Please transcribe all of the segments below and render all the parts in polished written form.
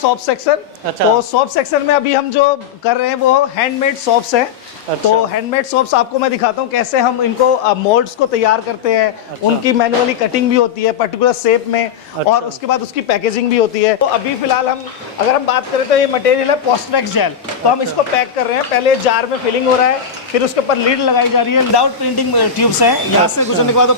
Soap section. अच्छा। तो soap section में अभी हम जो कर रहे हैं वो हैंडमेड सोप्स हैं। अच्छा। तो हैंडमेड सोप्स आपको मैं दिखाता हूँ कैसे हम इनको मोल्ड्स को तैयार करते हैं। अच्छा। उनकी मैनुअली कटिंग भी होती है पर्टिकुलर शेप में। अच्छा। और उसके बाद उसकी पैकेजिंग भी होती है। तो अभी फिलहाल हम अगर हम बात करें तो ये मटेरियल है पोस्टमैक्स जेल। तो हम इसको पैक कर रहे हैं। पहले जार में फिलिंग हो रहा है, फिर उसके ऊपर लीड लगाई जा रही है। विदाउट प्रिंटिंग ट्यूब्स हैं, यहाँ से गुजरने के बाद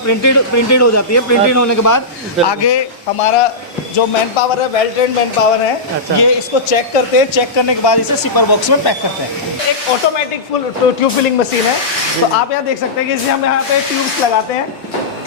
प्रिंटेड हो जाती है। प्रिंटेड होने के बाद आगे हमारा जो मैन पावर है, वेल ट्रेन्ड मैन पावर है। अच्छा। ये इसको चेक करते हैं, चेक करने के बाद इसे सिपर बॉक्स में पैक करते हैं। एक automatic full tube filling machine है। तो आप यहाँ देख सकते हैं कि इसे हम यहाँ पे ट्यूब्स लगाते हैं।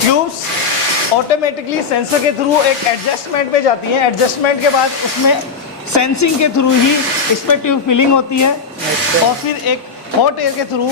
ट्यूब्स ऑटोमेटिकली सेंसर के थ्रू एक एडजस्टमेंट पे जाती है। एडजस्टमेंट के बाद उसमें सेंसिंग के थ्रू ही इस पर ट्यूब फिलिंग होती है। और फिर एक हॉट एयर के थ्रू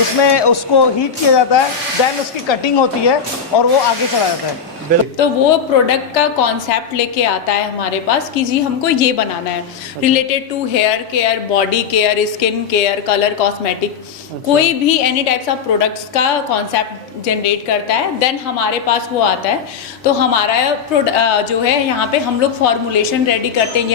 उसमें उसको हीट किया जाता है। देन उसकी कटिंग होती है और वो आगे चला जाता है। तो वो प्रोडक्ट का कॉन्सेप्ट लेके आता है हमारे पास कि जी हमको ये बनाना है related to hair care, body care, skin care, colour cosmetic, कोई भी एनी टाइप्स ऑफ प्रोडक्ट्स का कॉन्सेप्ट जनरेट करता है। देन हमारे पास वो आता है। तो हमारा जो है यहाँ पे हम लोग फॉर्मुलेशन रेडी करते हैं। ये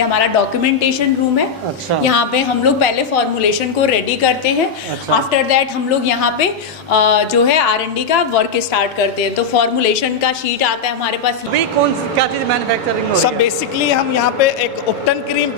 हमारा डॉक्यूमेंटेशन रूम है। अच्छा। यहाँ पे हम लोग पहले फॉर्मुलेशन को रेडी करते हैं। अच्छा। आफ्टर दैट हम लोग यहाँ पे जो है R&D का वर्क स्टार्ट करते हैं। तो फॉर्मुलेशन का शीट आता है हमारे पास। अभी क्या चीज मैन्युफैक्चरिंग हो रही सब है? बेसिकली हम यहाँ पे एक उपटन क्रीम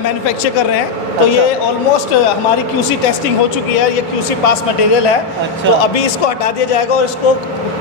मैन्युफैक्चर कर रहे हैं। तो अच्छा। ये ऑलमोस्ट हमारी QC टेस्टिंग हो चुकी है। ये QC पास मटेरियल है। अच्छा। तो अभी इसको हटा दिया जाएगा और इसको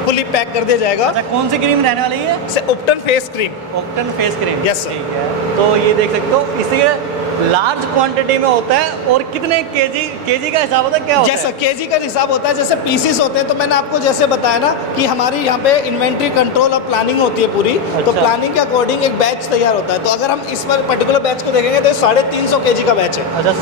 फुली पैक कर दिया जाएगा। अच्छा, कौन सी क्रीम रहने वाली है? Ubtan face cream. Ubtan face cream. Yes, sir। ठीक है। तो ये देख सकते हो, इसी लार्ज क्वांटिटी में होता है। और कितने केजी का हिसाब होता है, क्या होता है? जैसा केजी का हिसाब होता है, जैसे पीसीस होते हैं। तो मैंने आपको जैसे बताया ना कि हमारी यहाँ पे इन्वेंट्री कंट्रोल और प्लानिंग होती है पूरी। तो अच्छा। प्लानिंग के अकॉर्डिंग एक बैच तैयार होता है। तो अगर हम इस पर्टिकुलर बैच को देखेंगे तो 350 केजी का बैच है। अच्छा,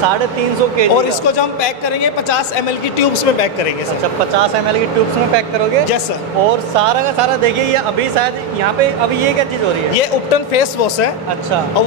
350 केजी। और इसको जब हम पैक करेंगे 50 ml की ट्यूब्स में पैक करेंगे सर। अच्छा, 50 ml की ट्यूब्स में पैक करोगे? Yes sir. और सारा का सारा देखिए, ये अभी शायद यहाँ पे अभी ये क्या चीज़ हो रही है? ये उपटन फेस वॉश है। अच्छा। और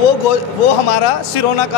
वो हमारा सिरोना का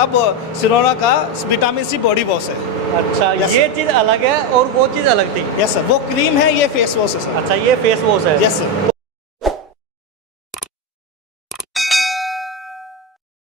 विटामिन C बॉडी वॉश है। अच्छा, Yes, ये चीज़ अलग है और वो चीज़ अलग थी। Yes sir. वो क्रीम है, ये फेस वॉश है सर। अच्छा, ये फेस वॉश है। Yes sir.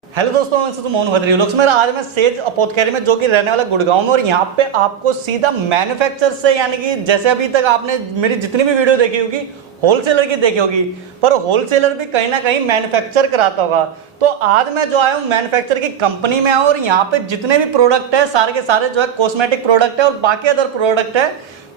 हेलो दोस्तों, मैं सुधु मोहन खत्री व्लॉग्स में। आज मैं सेज अपोथेकेरी में, जो कि रहने वाला गुड़गांव में, और यहाँ पे आपको सीधा मैन्युफैक्चर से, यानी कि जैसे अभी तक आपने मेरी जितनी भी वीडियो देखी होगी होलसेलर की देखी होगी, पर होलसेलर भी कहीं ना कहीं मैन्युफैक्चर कराता होगा। तो आज मैं जो आया हूँ मैन्युफैक्चर की कंपनी में, और यहाँ पे जितने भी प्रोडक्ट है सारे के सारे जो है कॉस्मेटिक प्रोडक्ट है और बाकी अदर प्रोडक्ट है।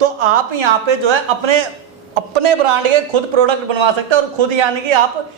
तो आप यहाँ पे जो है अपने ब्रांड के खुद प्रोडक्ट बनवा सकते हैं और खुद यानी कि आप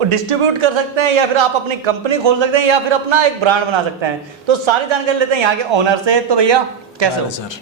डिस्ट्रीब्यूट कर सकते हैं, या फिर आप अपनी कंपनी खोल सकते हैं, या फिर अपना एक ब्रांड बना सकते हैं। तो सारी जानकारी लेते हैं यहाँ के ओनर से। तो भैया कैसे हो सर?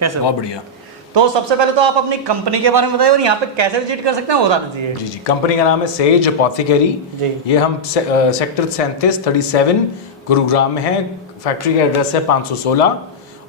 कैसे हो? बहुत बढ़िया। तो सबसे पहले तो आप अपनी कंपनी के बारे में बताइए और यहाँ पे कैसे विजिट कर सकते हैं वो बता दीजिए। जी जी, कंपनी का नाम है सेज अपोथेकेरी जी। ये हम सेक्टर 37 गुरुग्राम में है। फैक्ट्री का एड्रेस है 516।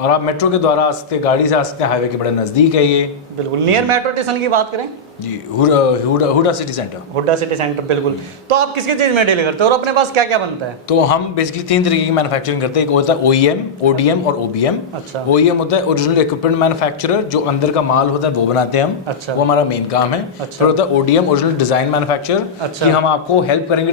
और आप मेट्रो के द्वारा आ सकते हैं, गाड़ी से आ सकते हैं, हाईवे के बड़े नज़दीक है ये। बिल्कुल नियर मेट्रो स्टेशन की बात करें जी, Huda city centre. Huda city centre, बिल्कुल। तो आप किसकी चीज़ में डील करते हो और अपने पास क्या क्या बनता है? तो हम बेसिकली 3 तरीके की मैन्युफैक्चरिंग करते हैं। एक होता है OEM, ODM और OBM। अच्छा। OEM होता है ओरिजिनल इक्विपमेंट मैन्युफैक्चरर, जो अंदर का माल होता है वो बनाते हैं हम। अच्छा। वो हमारा मेन काम है। अच्छा। फिर होता है ODM, ओरिजिनल डिजाइन मैन्युफैक्चरर। अच्छा। कि हम आपको हेल्प करेंगे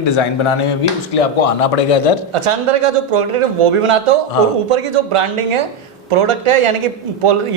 डिजाइन बनाने में भी, उसके लिए आपको आना पड़ेगा इधर। अच्छा, अंदर का जो प्रोडक्ट है वो भी बनाते हो। हाँ। और ऊपर की जो ब्रांडिंग है प्रोडक्ट है, यानी कि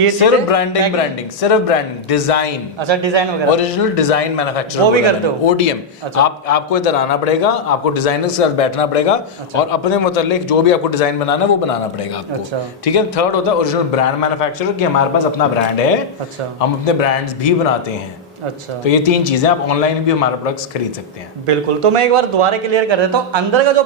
ये सिर्फ ब्रांडिंग, सिर्फ ब्रांडिंग, डिजाइन। अच्छा, डिजाइन वगैरह ओरिजिनल डिजाइन मैन्युफैक्चर वो भी करते हो? ODM। अच्छा। आपको इधर आना पड़ेगा, आपको डिजाइनर के साथ बैठना पड़ेगा। अच्छा। और अपने मुतालिक जो भी आपको डिजाइन बनाना है वो बनाना पड़ेगा आपको। अच्छा। ठीक है। थर्ड होता है ओरिजिनल ब्रांड मैन्युफैक्चरर, कि हमारे पास अपना ब्रांड है। अच्छा। हम अपने ब्रांड्स भी बनाते हैं। अच्छा, तो ये 3 चीजें, आप ऑनलाइन भी हमारे प्रोडक्ट्स खरीद सकते हैं। बिल्कुल। तो मैं एक बार दोबारा क्लियर कर देता हूँ, अंदर का जो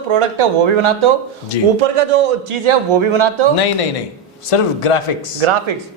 प्रोडक्ट है वो भी बनाते हो, जी। ऊपर का जो चीज है वो भी बनाते हो? नहीं, सिर्फ ग्राफिक्स।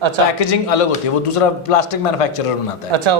अच्छा। पैकेजिंग अलग होती है, वो दूसरा प्लास्टिक मैन्युफैक्चरर बनाता है। अच्छा,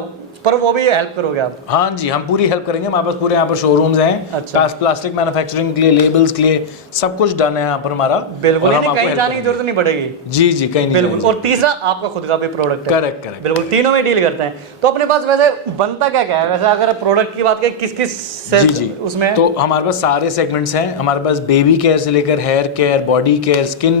पर वो भी हेल्प करोगे आप? हाँ जी, हम पूरी हेल्प करेंगे। हमारे पास पूरे यहाँ पर शोरूम्स हैं। अच्छा। प्लास्टिक मैन्युफैक्चरिंग के लिए, लेबल्स के लिए सब कुछ डन है यहाँ पर हमारा। बिल्कुल, और हम यानी आपको कहीं help जाने की करेंगे। जरूरत नहीं पड़ेगी। जी जी, कहीं नहीं बिल्कुल। जाएगी। और तीसरा आपका खुद का भी प्रोडक्ट है? करेक्ट। बिल्कुल, तीनों में डील करते हैं। तो अपने पास वैसे बनता क्या क्या है? वैसे अगर प्रोडक्ट की बात करें, किस जी उसमें? तो हमारे पास सारे सेगमेंट्स हैं। हमारे पास बेबी केयर से लेकर hair care, body care, skin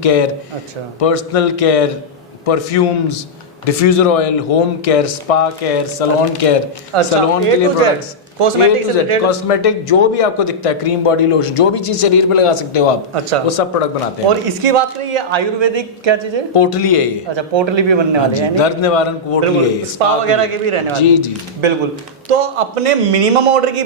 care, अच्छा। Personal care, perfumes, diffuser oil, home care, spa care, salon care, अच्छा, सैलून A के लिए to Z। प्रोडक्ट्स। कॉस्मेटिक से related? कॉस्मेटिक जो भी आपको दिखता है, क्रीम, बॉडी लोशन, जो भी चीज शरीर पे लगा सकते हो आप, अच्छा। वो सब प्रोडक्ट बनाते हैं। और इसकी बात करें, ये आयुर्वेदिक क्या चीज है? पोटली है ये। अच्छा, पोटली भी बनने वाली है, दर्द निवारण पोटली है ये। स्पा वगैरह के भी रहने वाले जी हैं। जी। बिल्कुल। तो अपने मिनिमम ऑर्डर की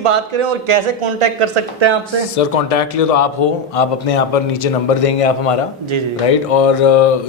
बात करें और कैसे कांटेक्ट कर सकते हैं आपसे? सर कांटेक्ट लिए तो आप हो, आप अपने यहाँ पर नीचे नंबर देंगे आप हमारा, जी जी। राइट। और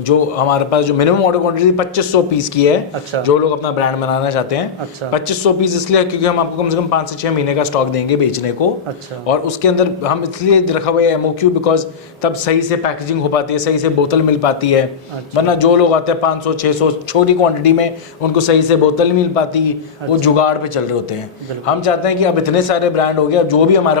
जो हमारे पास जो मिनिमम ऑर्डर क्वांटिटी 2500 पीस की है, अच्छा। जो लोग अपना ब्रांड बनाना चाहते हैं। अच्छा। 2500 पीस इसलिए क्योंकि हम आपको कम से कम 5 से 6 महीने का स्टॉक देंगे बेचने को। अच्छा। और उसके अंदर हम इसलिए रखा हुआ है MOQ, बिकॉज तब सही से पैकेजिंग हो पाती है, सही से बोतल मिल पाती है। वरना जो लोग आते हैं 500 600 छोटी क्वांटिटी में, उनको सही से बोतल नहीं मिल पाती, वो जुगाड़ पे चल रहे होते हैं। हम चाहते हैं कि अब इतने सारे ब्रांड हो गए, अब जो भी हमारे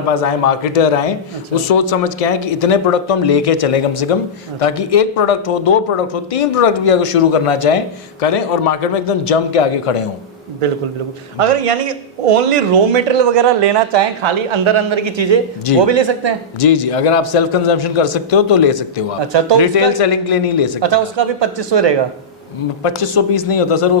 पास आए, मार्केटर आए, वो सोच समझ के आए कि इतने प्रोडक्ट तो हम लेके चले कम से कम, ताकि एक प्रोडक्ट हो, 2 प्रोडक्ट हो, 3 प्रोडक्ट भी अगर शुरू करना चाहें करें और मार्केट में एकदम जम के आगे खड़े हों। बिल्कुल बिल्कुल। अगर यानी कि ओनली रॉ मटेरियल वगैरह लेना चाहें, खाली अंदर अंदर की चीजें, वो भी ले सकते हैं? जी जी। अगर आप सेल्फ कंजम्पशन कर सकते हो तो ले सकते हो आप। अच्छा, तो रिटेल सेलिंग के लिए नहीं ले सकते। अच्छा, उसका भी 2500 रहेगा? 2500 पीस नहीं होता सर, वो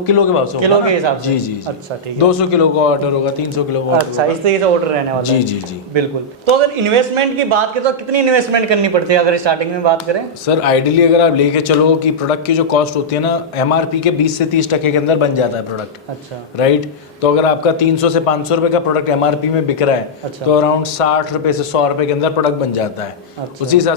किलो के भाव से किलो होगा के ना? हिसाब से? जी जी जी। अच्छा, ठीक है। 200 किलो का ऑर्डर होगा, 300 किलो का अच्छा, इस तरीके से ऑर्डर रहने वाला जी है। जी जी। बिल्कुल। तो अगर इन्वेस्टमेंट की बात करें तो कितनी इन्वेस्टमेंट करनी पड़ती है अगर स्टार्टिंग में बात करें? सर आइडियली अगर आप लेके चलो कि प्रोडक्ट की जो कॉस्ट होती है ना, MRP के 20 से 30% के अंदर बन जाता है प्रोडक्ट। अच्छा। राइट। तो अगर आपका 300 से 500 रुपए का प्रोडक्ट MRP में बिक रहा है, अच्छा। तो अराउंड 60 रुपए से 100 रुपए के अंदर प्रोडक्ट बन जाता है। अच्छा। उसी हिसाब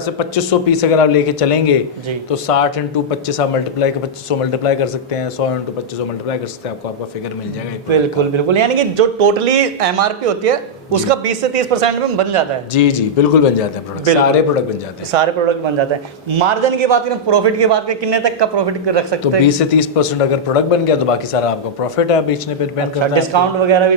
से 2500 पीस अगर आप लेके चलेंगे जी। तो 60 × 25 आप मल्टीप्लाई 2500 मल्टीप्लाई कर सकते हैं, 100 × 2500 मल्टीप्लाई कर सकते हैं, आपको आपका फिगर मिल जाएगा एक product बिल्कुल बिल्कुल। यानी कि जो टोटली MRP होती है उसका 20 से 30% में बन जाता है। जी जी बिल्कुल बन जाते हैं प्रोडक्ट, बिल्कुल। सारे प्रोडक्ट बन जाते हैं। सारे प्रोडक्ट बन जाते हैं। मार्जिन की बात करें, प्रॉफिट की बात करें, कितने तक का प्रॉफिट रख सकते तो हैं? 20 से 30% अगर प्रोडक्ट बन गया तो बाकी सारा आपका प्रॉफिट है, बेचने पे डिपेंड करता है। डिस्काउंट वगैरह भी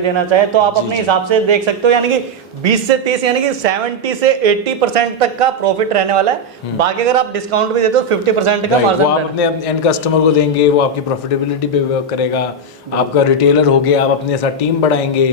देना चाहे तो आप अपने हिसाब से देख सकते हो, यानी कि 20 से 30 यानी कि 70 से 80% तक का प्रॉफिट रहने वाला है। बाकी अगर आप डिस्काउंट भी देते हो 50% का वो मार्जिन आप अपने एंड कस्टमर को देंगे, वो आपकी प्रॉफिटेबिलिटी पे वर्क करेगा। आपका रिटेलर हो गया, आप अपने साथ टीम बढ़ाएंगे,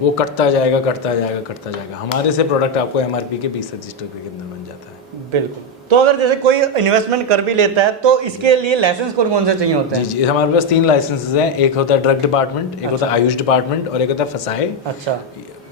वो कटता जाएगा कटता जाएगा कटता जाएगा। हमारे से प्रोडक्ट आपको MRP के 20 से 30% के अंदर बन जाता है। बिल्कुल। तो अगर जैसे कोई इन्वेस्टमेंट कर भी लेता है तो इसके लिए लाइसेंस कौन कौन से चाहिए होते हैं? जी जी। हमारे पास 3 लाइसेंसेज हैं। एक होता है ड्रग डिपार्टमेंट, एक होता है आयुष डिपार्टमेंट और एक होता है फसाए। अच्छा।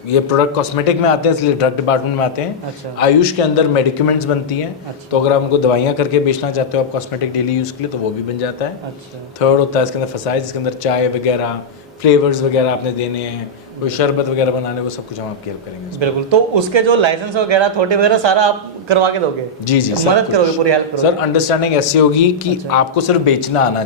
ये प्रोडक्ट कॉस्मेटिक में आते हैं इसलिए ड्रग डिपार्टमेंट में आते हैं। अच्छा। आयुष के अंदर मेडिकमेंट्स बनती हैं। अच्छा। तो अगर आप उनको दवाइयाँ करके बेचना चाहते हो आप कॉस्मेटिक डेली यूज़ के लिए, तो वो भी बन जाता है। अच्छा। थर्ड होता है इसके अंदर फसाए, जिसके अंदर चाय वगैरह, फ्लेवर्स वगैरह आपने देने हैं, कोई शरबत वगैरह बनाने, वो सब कुछ हम आपकी हेल्प करेंगे। बिल्कुल। तो उसके जो लाइसेंस वगैरह थोटे वगैरह सारा आप करवा के दोगे? जी जी। सब मदद कुछ। करोगे, पूरी हेल्प करोगे? सर अंडरस्टैंडिंग ऐसी होगी कि अच्छा। आपको सिर्फ बेचना आना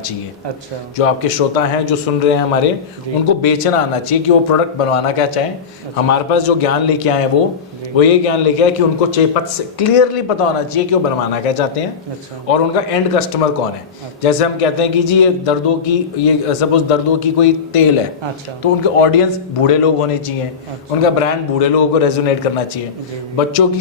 चाहिए। अच्छा। जो आपके श्रोता हैं जो सुन रहे हैं हमारे, उनको बेचना आना चाहिए कि वो प्रोडक्ट बनवाना क्या चाहें। हमारे पास जो ज्ञान लेके आए वो ये ज्ञान लेके आए कि उनको क्लियरली पता होना चाहिए कि वो बनवाना क्या चाहते हैं। अच्छा। और उनका एंड कस्टमर कौन है। जैसे हम कहते हैं कि जी ये दर्दों की, ये सपोज दर्दों की कोई तेल है, अच्छा। तो उनके ऑडियंस बूढ़े लोग होने चाहिए। उनका ब्रांड बूढ़े लोगों को रेजोनेट करना चाहिए। बच्चों की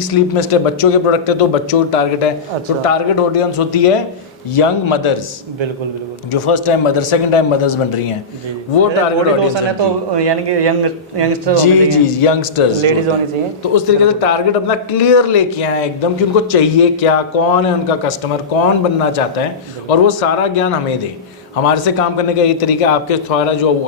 स्लीप मिस्ट है, बच्चों के प्रोडक्ट है तो बच्चों का टारगेट है। अच्छा। तो टारगेट ऑडियंस होती है यंग मदर्स, बिल्कुल बिल्कुल। जो first time mother, second time mothers बन रही हैं, वो टारगेट ऑडियंस है। तो यानी कि यंगस्टर जी जी, यंगस्टर्स, लेडीज होनी चाहिए। तो उस तरीके से टारगेट अपना क्लियर लेके आए एकदम कि उनको चाहिए क्या, कौन है उनका कस्टमर, कौन बनना चाहता है, और वो सारा ज्ञान हमें दे। हमारे से काम करने का ये तरीका, आपके द्वारा जो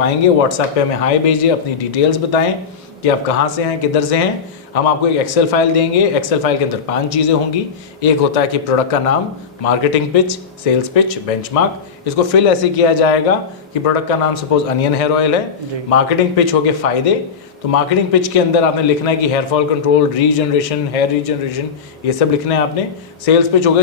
आएंगे व्हाट्सएप पे हमें हाई भेजिए, अपनी डिटेल्स बताएं कि आप कहाँ से हैं, किधर से हैं। हम आपको एक एक्सेल फाइल देंगे। एक्सेल फाइल के अंदर 5 चीज़ें होंगी। एक होता है कि प्रोडक्ट का नाम, marketing pitch, sales pitch, benchmark. इसको फिल ऐसे किया जाएगा कि प्रोडक्ट का नाम सपोज अनियन हेयर ऑयल है, मार्केटिंग पिच हो गए फ़ायदे। तो मार्केटिंग पिच के अंदर आपने लिखना है कि hair fall control, regeneration, hair regeneration, ये सब लिखना है आपने। सेल्स पिच होगा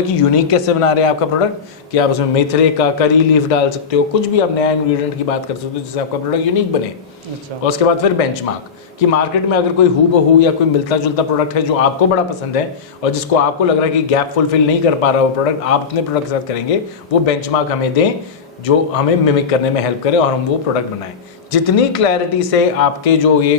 कि यूनिक कैसे बना रहे हैं आपका प्रोडक्ट, कि आप उसमें मेथरे का करी लीफ डाल सकते हो, कुछ भी आप नया इंग्रेडिएंट की बात कर सकते हो जिससे आपका प्रोडक्ट यूनिक बने। अच्छा। और उसके बाद फिर बेंचमार्क, कि मार्केट में अगर कोई हूबहू या कोई मिलता जुलता प्रोडक्ट है जो आपको बड़ा पसंद है और जिसको आपको लग रहा है कि गैप फुलफिल नहीं कर पा रहा वो प्रोडक्ट, आप अपने प्रोडक्ट के साथ करेंगे, वो बेंचमार्क हमें दें जो हमें मिमिक करने में हेल्प करे और हम वो प्रोडक्ट बनाएं। जितनी क्लैरिटी से आपके जो ये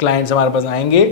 क्लाइंट्स हमारे पास आएंगे,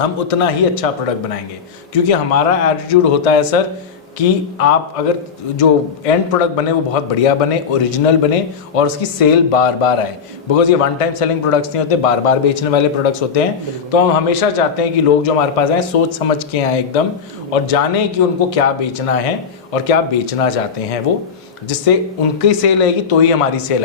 हम उतना ही अच्छा प्रोडक्ट बनाएंगे। क्योंकि हमारा एटीट्यूड होता है सर कि आप अगर जो एंड प्रोडक्ट बने वो बहुत बढ़िया बने, ओरिजिनल बने और उसकी सेल बार बार आए। बिकॉज ये वन टाइम सेलिंग प्रोडक्ट्स नहीं होते, बार बार बेचने वाले प्रोडक्ट्स होते हैं। तो हम हमेशा चाहते हैं कि लोग जो हमारे पास आए सोच समझ के आए एकदम, और जाने कि उनको क्या बेचना है और क्या बेचना चाहते हैं वो। जिससे उनकी सेल आएगी तो ही हमारी सेल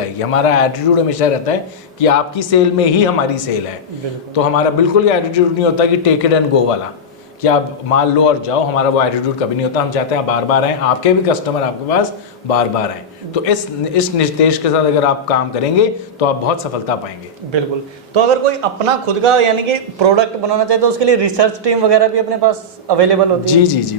आएगी। हमारा एटीट्यूड हमेशा रहता है कि आपकी सेल में ही हमारी सेल है। तो हमारा बिल्कुल ये एटीट्यूड नहीं होता कि टेक इट एंड गो वाला, कि आप मान लो और जाओ। हमारा वो एटीट्यूड कभी नहीं होता। हम चाहते हैं आप बार बार आएँ, आपके भी कस्टमर आपके पास बार बार आएँ। तो इस निर्देश के साथ अगर आप काम करेंगे तो आप बहुत सफलता पाएंगे। बिल्कुल। तो अगर कोई अपना खुद का यानी कि प्रोडक्ट बनाना चाहे तो उसके लिए रिसर्च टीम वगैरह भी अपने पास अवेलेबल होती है? जी,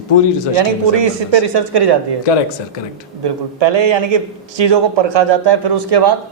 पूरी रिसर्च यानी पूरी इसी पे रिसर्च करी जाती है? Correct sir, correct. बिल्कुल। पहले यानी कि चीज़ों को परखा जाता है, फिर उसके बाद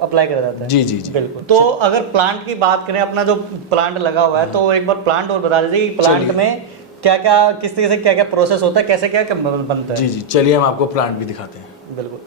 अप्लाई करा जाता है। जी। बिल्कुल। तो अगर प्लांट की बात करें, अपना जो प्लांट लगा हुआ है, तो एक बार प्लांट और बता दीजिए कि प्लांट में क्या क्या, किस तरीके से क्या क्या प्रोसेस होता है, कैसे क्या क्या बनता है? जी, चलिए हम आपको प्लांट भी दिखाते हैं। बिल्कुल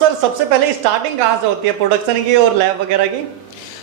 सर। सबसे पहले स्टार्टिंग कहाँ से होती है प्रोडक्शन की और लैब वगैरह की?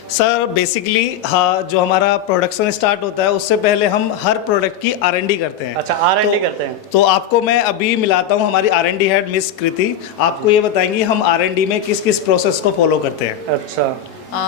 सर बेसिकली हाँ, जो हमारा प्रोडक्शन स्टार्ट होता है उससे पहले हम हर प्रोडक्ट की R&D करते हैं। अच्छा, R&D करते हैं। तो आपको मैं अभी मिलाता हूँ हमारी R&D हेड मिस कृति, आपको ये बताएंगी हम R&D में किस किस प्रोसेस को फॉलो करते हैं। अच्छा।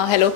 Hello,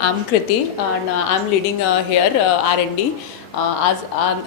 I'm Kriti and I'm leading here R&D. आज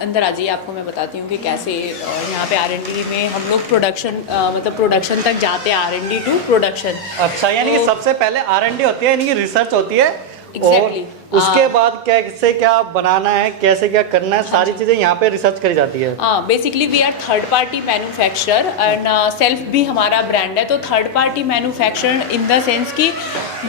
अंदर आ जाइए, आपको मैं बताती हूँ कि कैसे यहाँ पे R&D में हम लोग प्रोडक्शन मतलब प्रोडक्शन तक जाते हैं, R&D टू प्रोडक्शन। अच्छा, यानी कि सबसे पहले R&D होती है, यानी कि रिसर्च होती है। Exactly. उसके बाद कैसे क्या बनाना है, कैसे क्या करना है, सारी चीजें यहाँ पे रिसर्च करी जाती है। Basically we are third party manufacturer and self भी हमारा ब्रांड है। तो third party manufacturer in the sense कि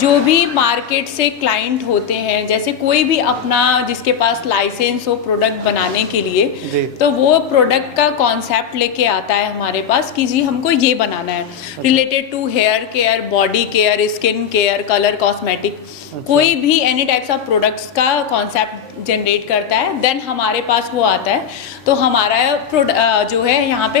जो भी मार्केट से क्लाइंट होते हैं, जैसे कोई भी अपना जिसके पास लाइसेंस हो प्रोडक्ट बनाने के लिए, तो वो प्रोडक्ट का कॉन्सेप्ट लेके आता है हमारे पास कि जी हमको ये बनाना है related to hair care, body care, skin care, colour cosmetic, कोई भी एनी टाइप्स ऑफ प्रोडक्ट्स का कॉन्सेप्ट जनरेट करता है, देन हमारे पास वो आता है। तो हमारा जो है यहाँ पे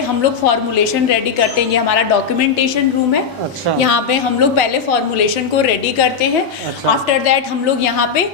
हम लोग फॉर्मुलेशन रेडी करते हैं। ये हमारा डॉक्यूमेंटेशन रूम है। अच्छा। यहाँ पे हम लोग पहले फॉर्मुलेशन को रेडी करते हैं। अच्छा। आफ्टर दैट हम लोग यहाँ पे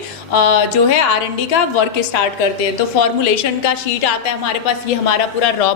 जो है R&D का वर्क स्टार्ट करते हैं। तो फॉर्मुलेशन का शीट आता है हमारे पास। ये हमारा पूरा रॉ,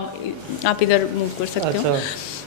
आप इधर मूव कर सकते हो।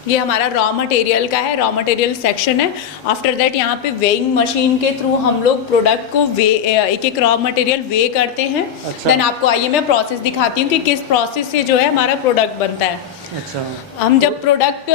ये हमारा रॉ मटेरियल का है, रॉ मटेरियल सेक्शन है। आफ्टर दैट यहाँ पे वेइंग मशीन के थ्रू हम लोग प्रोडक्ट को एक एक रॉ मटेरियल वे करते हैं। देन आपको आइए मैं प्रोसेस दिखाती हूँ कि किस प्रोसेस से जो है हमारा प्रोडक्ट बनता है। अच्छा। हम जब प्रोडक्ट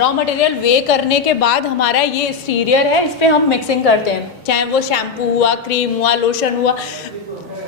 रॉ मटेरियल वे करने के बाद हमारा ये एक्सटीरियर है, इस पे हम मिक्सिंग करते हैं, चाहे वो शैम्पू हुआ, क्रीम हुआ, लोशन हुआ,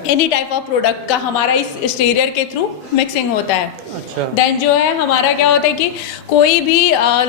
एनी टाइप ऑफ प्रोडक्ट का हमारा इस एक्सटीरियर के थ्रू मिक्सिंग होता है। अच्छा। देन जो है हमारा क्या होता है कि कोई भी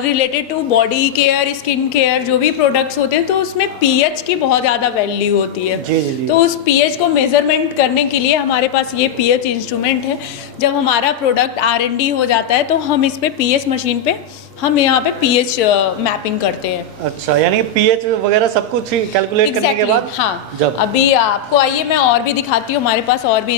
related to body care, skin care जो भी प्रोडक्ट्स होते हैं, तो उसमें पीएच की बहुत ज़्यादा वैल्यू होती है। जी। तो उस पीएच को मेजरमेंट करने के लिए हमारे पास ये पीएच इंस्ट्रूमेंट है। जब हमारा प्रोडक्ट R&D हो जाता है तो हम इस पे पीएच मशीन पे हम यहाँ पे पीएच मैपिंग करते हैं। अच्छा, यानी पीएच वगैरह सब कुछ कैलकुलेट करने के बाद? हाँ। जब अभी आपको आइए मैं और भी दिखाती हूँ, हमारे पास और भी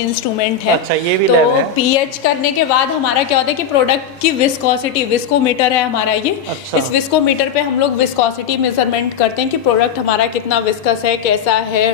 इंस्ट्रूमेंट है। अच्छा, ये भी लैब है। तो पीएच करने के बाद हमारा क्या होता है कि प्रोडक्ट की विस्कोसिटी, विस्कोमीटर है हमारा ये। अच्छा। इस विस्कोमीटर पे हम लोग विस्कोसिटी मेजरमेंट करते हैं कि प्रोडक्ट हमारा कितना विस्कस है, कैसा है।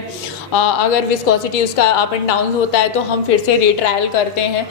अगर विस्कोसिटी उसका अप एंड डाउन होता है तो हम फिर से रिट्रायल करते हैं।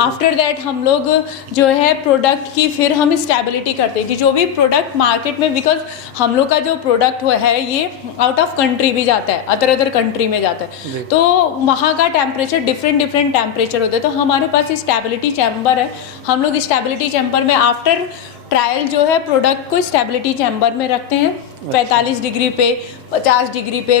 आफ्टर दैट हम लोग जो है प्रोडक्ट की फिर हम स्टेबिलिटी करते हैं कि जो भी प्रोडक्ट मार्केट में, बिकॉज हम लोग का जो प्रोडक्ट है ये आउट ऑफ कंट्री भी जाता है, अदर कंट्री में जाता है, तो वहाँ का टेम्परेचर डिफरेंट टेम्परेचर होते हैं। तो हमारे पास स्टेबिलिटी चैम्बर है। हम लोग स्टेबिलिटी चैम्बर में आफ्टर ट्रायल जो है प्रोडक्ट को स्टेबिलिटी चैम्बर में रखते हैं। 45 डिग्री पे, 50 डिग्री पे,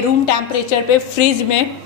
रूम टेम्परेचर पे, फ्रिज में।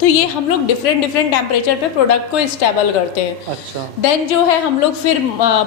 तो ये हम लोग डिफरेंट टेम्परेचर पे प्रोडक्ट को स्टेबल करते हैं। अच्छा। देन जो है हम लोग फिर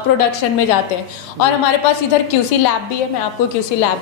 प्रोडक्शन में जाते हैं। और हमारे पास इधर QC लैब भी है, मैं आपको QC लैब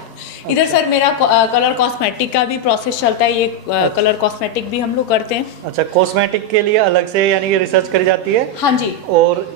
इधर सर मेरा कलर कॉस्मेटिक का भी प्रोसेस चलता है। ये कलर कॉस्मेटिक भी हम लोग करते हैं। अच्छा, कॉस्मेटिक के लिए अलग से यानी कि रिसर्च करी जाती है? हाँ जी। और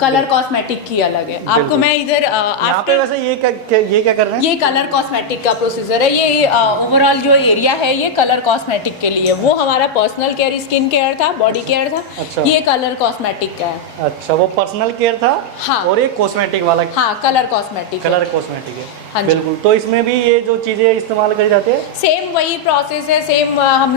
कलर कॉस्मेटिक की अलग है। आपको मैं इधर यहाँ पे वैसे ये क्या कर रहे हैं? ये कलर कॉस्मेटिक का प्रोसीजर है। ये ओवरऑल जो एरिया है ये कलर कॉस्मेटिक के लिए, वो हमारा पर्सनल केयर, स्किन केयर था, बॉडी केयर था। अच्छा। ये कलर कॉस्मेटिक का है। अच्छा, वो पर्सनल केयर था। हाँ। और ये कॉस्मेटिक वाला? हाँ, कलर कॉस्मेटिक। कलर कॉस्मेटिक है। हाँ जी। बिल्कुल। तो इसमें भी ये जो चीजें इस्तेमाल करी जाती है, सेम वही प्रोसेस है, सेम हम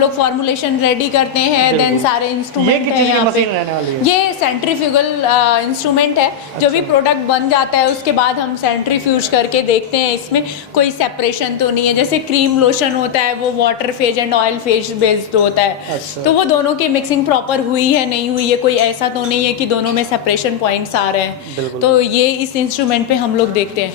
लोग फॉर्मुलेशन रेडी करते हैं। देन सारे इंस्ट्रूमेंट ये है यहाँ मशीन पे। रहने वाली है? ये सेंट्रीफ्यूगल इंस्ट्रूमेंट है। जो भी प्रोडक्ट बन जाता है उसके बाद हम सेंट्रीफ्यूज करके देखते हैं इसमें कोई सेपरेशन तो नहीं है। जैसे क्रीम लोशन होता है वो water phase and oil phase based होता है। अच्छा। तो वो दोनों की मिक्सिंग प्रॉपर हुई है नहीं हुई है, कोई ऐसा तो नहीं है कि दोनों में सेपरेशन पॉइंट्स आ रहे हैं। तो ये इस इंस्ट्रूमेंट पे हम लोग देखते हैं।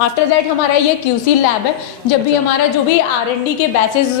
आफ्टर दैट हमारा ये QC लैब है। जब भी हमारा जो भी R&D के बैचेस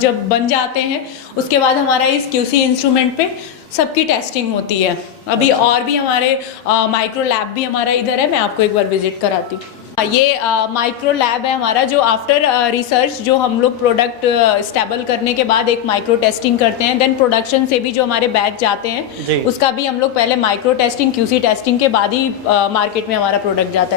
जब बन जाते हैं उसके बाद हमारा इस QC इंस्ट्रूमेंट पे सबकी टेस्टिंग होती है। अभी और भी हमारे माइक्रो लैब भी हमारा इधर है, मैं आपको एक बार विजिट कराती हूँ। ये माइक्रो लैब है हमारा, जो आफ्टर रिसर्च जो हम लोग प्रोडक्ट स्टेबल करने के बाद एक माइक्रो टेस्टिंग करते हैं, देन प्रोडक्शन से भी जो हमारे बैच जाते हैं उसका भी हम लोग पहले माइक्रो टेस्टिंग QC टेस्टिंग के बाद ही मार्केट में हमारा प्रोडक्ट जाता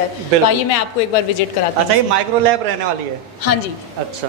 है। तो आइए मैं आपको एक बार विजिट कराती हूँ। अच्छा, ये माइक्रो लैब रहने वाली है? हाँ जी। अच्छा,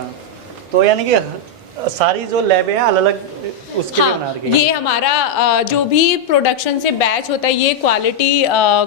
तो यानी कि सारी जो लैब हैं अलग अलग उसके लिए बना रखी है। ये हमारा जो भी प्रोडक्शन से बैच होता है, ये क्वालिटी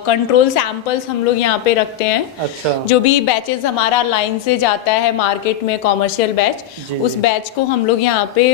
कंट्रोल सैंपल्स हम लोग यहाँ पे रखते हैं। अच्छा। जो भी बैचेस हमारा लाइन से जाता है मार्केट में, कॉमर्शियल बैच, उस बैच को हम लोग यहाँ पे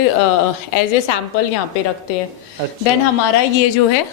एज ए सैंपल यहाँ पे रखते हैं। अच्छा। देन हमारा ये जो है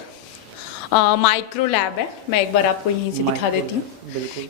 माइक्रो लैब है, मैं एक बार आपको यहीं से दिखा देती हूँ।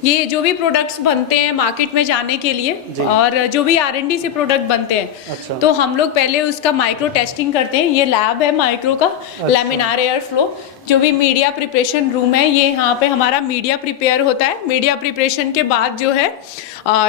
ये जो भी प्रोडक्ट्स बनते हैं मार्केट में जाने के लिए और जो भी R&D से प्रोडक्ट बनते हैं, अच्छा। तो हम लोग पहले उसका माइक्रो टेस्टिंग करते हैं। ये लैब है माइक्रो का, लैमिनार एयर फ्लो। जो भी मीडिया प्रिपरेशन रूम है, ये यहाँ पे हमारा मीडिया प्रिपेयर होता है। मीडिया प्रिपरेशन के बाद जो है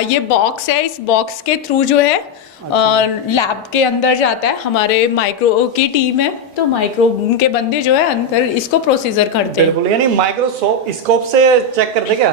ये बॉक्स है, इस बॉक्स के थ्रू जो है लैब के अंदर जाता है। हमारे माइक्रो की टीम है, तो माइक्रो के बंदे जो है अंदर इसको प्रोसीजर करते हैं। बिल्कुल, यानी माइक्रोस्कोप स्कोप से चेक करते क्या?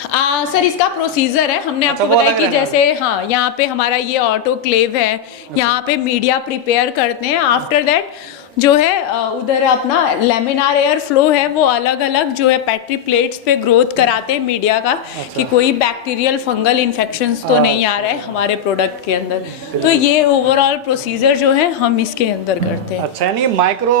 सर इसका प्रोसीजर है, हमने आपको बताया कि जैसे हाँ यहाँ पे हमारा ये ऑटोक्लेव है, यहाँ पे मीडिया प्रिपेयर करते हैं। आफ्टर दैट जो है उधर अपना लेमिनार एयर फ्लो है, वो अलग अलग जो है पेट्री प्लेट्स पे ग्रोथ कराते हैं मीडिया का। अच्छा। कि कोई बैक्टीरियल फंगल इन्फेक्शंस तो नहीं आ रहा है हमारे प्रोडक्ट के अंदर। तो ये ओवरऑल प्रोसीजर जो है हम इसके अंदर करते हैं। अच्छा, यानी माइक्रो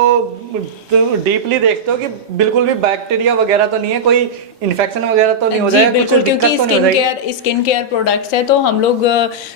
डीपली देखते हो कि बिल्कुल भी बैक्टीरिया वगैरह तो नहीं है, कोई इन्फेक्शन वगैरह तो नहीं हो जाएगा? बिल्कुल, क्योंकि स्किन केयर प्रोडक्ट्स है, तो हम लोग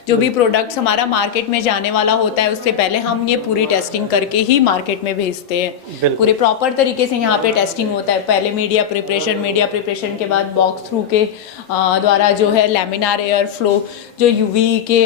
जो भी प्रोडक्ट्स हमारा मार्केट में जाने वाला होता है उससे पहले हम ये पूरी टेस्टिंग करके ही मार्केट में भेजते हैं। पूरे प्रॉपर तरीके से यहाँ पे टेस्टिंग होता है। पहले मीडिया प्रिपरेशन के बाद बॉक्स थ्रू के द्वारा जो है लैमिनार एयर फ्लो जो UV के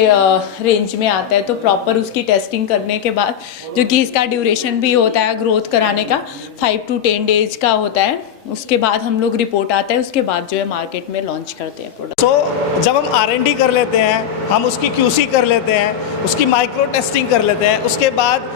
रेंज में आता है, तो प्रॉपर उसकी टेस्टिंग करने के बाद, जो कि इसका ड्यूरेशन भी होता है ग्रोथ कराने का 5 to 10 डेज का होता है, उसके बाद हम लोग रिपोर्ट आता है, उसके बाद जो है मार्केट में लॉन्च करते हैं प्रोडक्ट। तो जब हम R&D कर लेते हैं, हम उसकी QC कर लेते हैं, उसकी माइक्रो टेस्टिंग कर लेते हैं, उसके बाद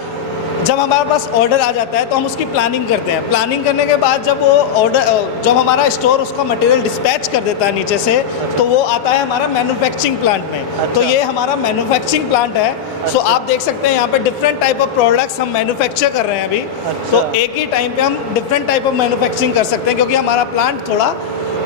जब हमारे पास ऑर्डर आ जाता है तो हम उसकी प्लानिंग करते हैं। प्लानिंग करने के बाद जब वो ऑर्डर, जब हमारा स्टोर उसका मटेरियल डिस्पैच कर देता है नीचे से, तो वो आता है हमारा मैन्युफैक्चरिंग प्लांट में। अच्छा। तो ये हमारा मैन्युफैक्चरिंग प्लांट है। सो आप देख सकते हैं यहाँ पे डिफरेंट टाइप ऑफ प्रोडक्ट्स हम मैन्युफैक्चर कर रहे हैं अभी। अच्छा। तो एक ही टाइम पे हम डिफरेंट टाइप ऑफ मैन्युफैक्चरिंग कर सकते हैं, क्योंकि हमारा प्लांट थोड़ा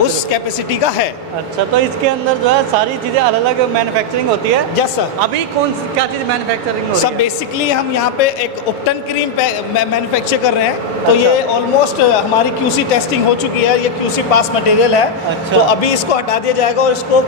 उस कैपेसिटी का है। अच्छा, तो इसके अंदर जो है सारी चीजें अलग अलग मैन्युफैक्चरिंग होती है? Yes sir. अभी क्या चीज मैन्युफैक्चरिंग हो रही है? सब बेसिकली हम यहाँ पे एक उपटन क्रीम मैन्युफैक्चर कर रहे हैं। तो ये ऑलमोस्ट हमारी QC टेस्टिंग हो चुकी है, ये QC पास मटेरियल है। अच्छा। तो अभी इसको हटा दिया जाएगा और इसको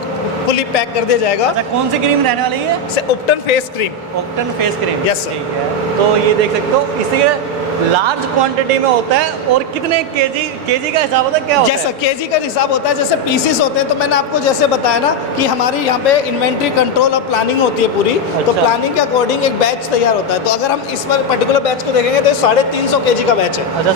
फुली पैक कर दिया जाएगा। अच्छा, कौन सी क्रीम रहने वाली है? Ubtan face cream. Ubtan face cream, yes sir. ठीक है। तो ये देख सकते हो, इसके लार्ज क्वांटिटी में होता है और कितने केजी का हिसाब होता है, क्या होता है? जैसा केजी का हिसाब होता है, जैसे पीसीस होते हैं। तो मैंने आपको जैसे बताया ना कि हमारी यहाँ पे इन्वेंट्री कंट्रोल और प्लानिंग होती है पूरी। अच्छा। तो प्लानिंग के अकॉर्डिंग एक बैच तैयार होता है। तो अगर हम इस पर्टिकुलर बैच को देखेंगे तो 350 kg का बैच है। अच्छा,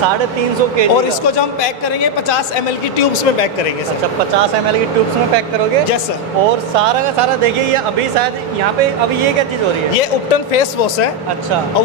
350 kg। और इसको जब हम पैक करेंगे 50 ml की ट्यूब्स में पैक करेंगे सर। अच्छा, 50 ml की ट्यूब्स में पैक करोगे? Yes sir. और सारा का सारा देखिए, ये अभी शायद यहाँ पे अभी ये क्या चीज हो रही है? ये उपटन फेस वॉश है। अच्छा। और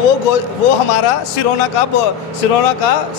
वो हमारा सिरोना का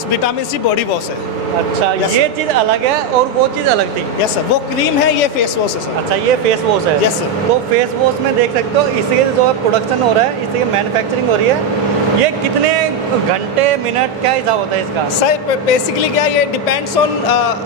विटामिन C बॉडी वॉश है। अच्छा, Yes, ये चीज अलग है और वो चीज अलग थी? Yes sir. वो क्रीम है, ये फेस वॉश है सर। अच्छा, ये फेस वॉश है? Yes, sir। तो फेस वॉश में देख सकते हो इसके जो है प्रोडक्शन हो रहा है, इसके मैन्युफैक्चरिंग हो रही है। ये कितने घंटे मिनट क्या हिसाब होता है इसका? सर बेसिकली क्या, ये depends on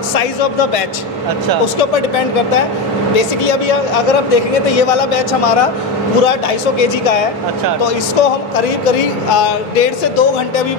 size of the batch. अच्छा। उसके ऊपर डिपेंड करता है। बेसिकली अभी अगर आप देखेंगे तो ये वाला बैच हमारा पूरा 250 kg का है। अच्छा। तो इसको हम करीब 1.5 से 2 घंटे अभी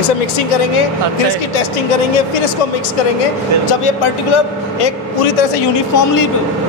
ऐसे मिक्सिंग करेंगे। अच्छा। फिर इसकी टेस्टिंग करेंगे, फिर इसको मिक्स करेंगे। जब ये पर्टिकुलर एक पूरी तरह से यूनिफॉर्मली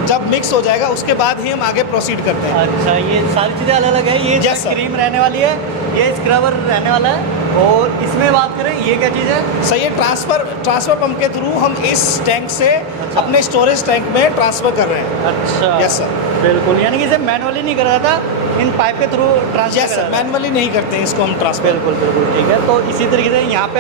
जब मिक्स हो जाएगा, उसके बाद ही हम आगे प्रोसीड करते हैं। अच्छा, ये सारी चीज़ें अलग अलग है। ये Yes, sir। क्रीम रहने वाली है, ये स्क्रबर रहने वाला है। और इसमें बात करें, ये क्या चीज़ है? सही है, ट्रांसफर पंप के थ्रू हम इस टैंक से अच्छा। अपने स्टोरेज टैंक में ट्रांसफर कर रहे हैं। अच्छा। Yes sir. बिल्कुल, यानी कि इसे मैनुअली नहीं करा था, इन पाइप के through transfer yes sir, manually नहीं करते हैं इसको हम ट्रांसफर। बिल्कुल बिल्कुल, ठीक है। तो इसी तरीके से यहाँ पे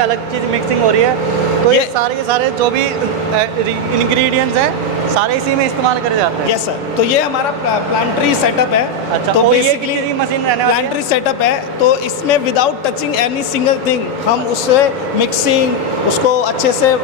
अलग चीज़ मिक्सिंग हो रही है। तो ये सारे के सारे जो भी इंग्रेडिएंट्स हैं सारे इसी में इस्तेमाल करे जाते हैं। यस सर, तो ये हमारा प्लांट्री सेटअप है। अच्छा, तो और ये बेसिकली कितनी मशीन रहने वाली है? प्लांट्री सेटअप है, तो इसमें without touching any single thing हम उससे मिक्सिंग, उसको अच्छे से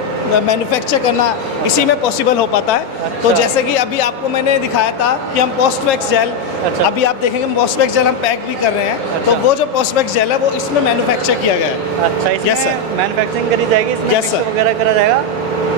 मैन्युफैक्चर करना इसी में पॉसिबल हो पाता है। अच्छा। तो जैसे कि अभी आपको मैंने दिखाया था कि हम पोस्ट वैक्स जेल, अच्छा। अभी आप देखेंगे पोस्ट वैक्स जेल हम पैक भी कर रहे हैं। अच्छा। तो वो जो पोस्ट वैक्स जेल है वो इसमें मैन्युफैक्चर किया गया है। अच्छा, Yes, sir. इसमें मैन्युफैक्चरिंग करी जाएगी, इसमें Yes, mix sir. वगैरह करा जाएगा,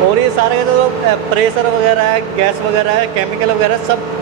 और ये सारे का जो प्रेशर वगैरह है, गैस वगैरह है, केमिकल वगैरह, सब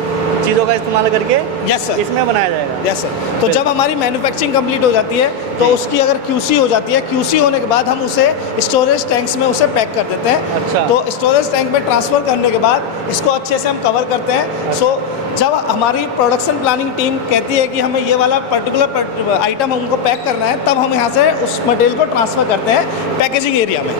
चीज़ों का इस्तेमाल करके यस सर, इसमें बनाया जाएगा। Yes sir. तो जब हमारी मैन्युफैक्चरिंग कंप्लीट हो जाती है तो जी। उसकी अगर क्यूसी हो जाती है, क्यूसी होने के बाद हम उसे स्टोरेज टैंक्स में उसे पैक कर देते हैं। अच्छा। तो स्टोरेज टैंक में ट्रांसफ़र करने के बाद इसको अच्छे से हम कवर करते हैं। सो जब हमारी प्रोडक्शन प्लानिंग टीम कहती है कि हमें ये वाला पर्टिकुलर आइटम हमको पैक करना है, तब हम यहाँ से उस मटेरियल को ट्रांसफ़र करते हैं पैकेजिंग एरिया में।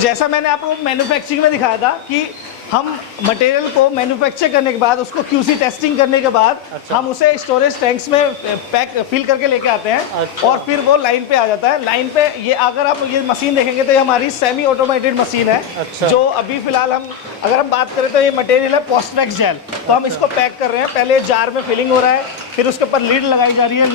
जैसा मैंने आपको मैन्युफैक्चरिंग में दिखाया था कि हम मटेरियल को मैन्युफैक्चर करने के बाद उसको क्यूसी टेस्टिंग करने के बाद अच्छा। हम उसे स्टोरेज टैंक्स में पैक फिल करके लेके आते हैं। अच्छा। और फिर वो लाइन पे आ जाता है। लाइन पे ये अगर आप ये मशीन देखेंगे तो ये हमारी सेमी ऑटोमेटेड मशीन है। अच्छा। जो अभी फिलहाल अगर हम बात करें तो ये मटेरियल है पोस्ट वैक्स जेल। तो हम इसको पैक कर रहे हैं, पहले जार में फिलिंग हो रहा है, फिर उसके ऊपर लीड लगाई जा रही है,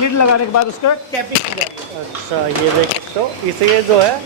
लीड लगाने के बाद उसका कैपिंग की जाती है। अच्छा, ये देख सकते हो, इसे जो है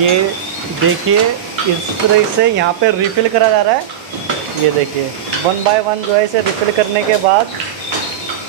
ये देखिए इस तरह से यहाँ पे रिफ़िल करा जा रहा है। ये देखिए 1 बाय 1 जो है इसे रिफ़िल करने के बाद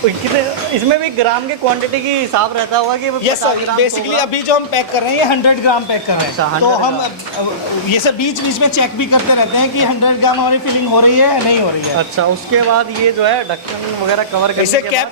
कितने इसमें भी ग्राम की क्वांटिटी की हिसाब रहता होगा कि यस सर, बेसिकली अभी जो हम पैक कर रहे हैं ये 100 ग्राम पैक कर रहे हैं। अच्छा, तो 100 हम ये सब बीच बीच में चेक भी करते रहते हैं कि 100 ग्राम हमारी फिलिंग हो रही है या नहीं हो रही है। अच्छा, उसके बाद ये जो है ढक्कन वगैरह कवर करने इसे के बाद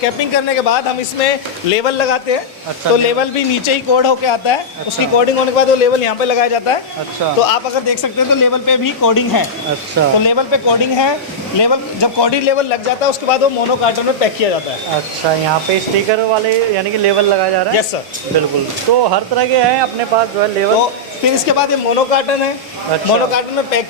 कैपिंग करने के बाद हम इसमें लेवल लगाते हैं। अच्छा, तो लेवल भी नीचे ही कोड होके आता है। उसकी कोडिंग होने के बाद वो लेवल यहाँ पे लगाया जाता है। अच्छा। तो आप अगर देख सकते हैं तो लेवल पे भी कोडिंग है। अच्छा। तो लेवल पे कोडिंग है। लेवल जब कोडिंग लेवल लग जाता है उसके बाद वो मोनो कार्टन में पैक किया जाता है। अच्छा, यहाँ पे स्टिकर वाले यानी कि लेवल लगाया जा रहा है। यस सर, बिल्कुल। तो हर तरह के हैं अपने पास जो है लेवल। तो फिर इसके बाद ये मोनो कार्टन है। अच्छा। मोनो कार्टन में पैक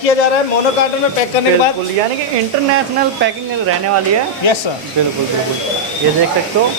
किया जा रहा है। मोनो कार्टन में पैक करने के बाद बिल्कुल, यानी कि इंटरनेशनल पैकिंग रहने वाली है। यस सर, बिल्कुल बिल्कुल, ये देख सकते हो,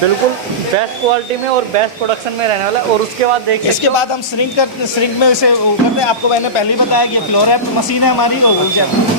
बिल्कुल बेस्ट क्वालिटी में और बेस्ट प्रोडक्शन में रहने वाला है। और उसके बाद देखिए इसके बाद हम श्रिंक में इसे वो करते हैं। आपको मैंने पहले ही बताया कि ये फ्लोरैप मशीन है हमारी।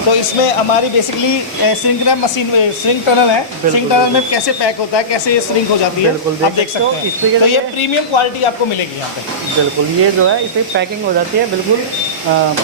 तो इसमें हमारी basically shrink wrap machine shrink tunnel है। श्रिंक टनल में कैसे पैक होता है, कैसे ये श्रिंक हो जाती है, बिल्कुल आप देख सकते हैं। तो ये प्रीमियम क्वालिटी आपको मिलेगी यहाँ पे। बिल्कुल, ये जो है इसे पैकिंग हो जाती है बिल्कुल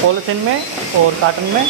पॉलिथीन में और कार्टन में।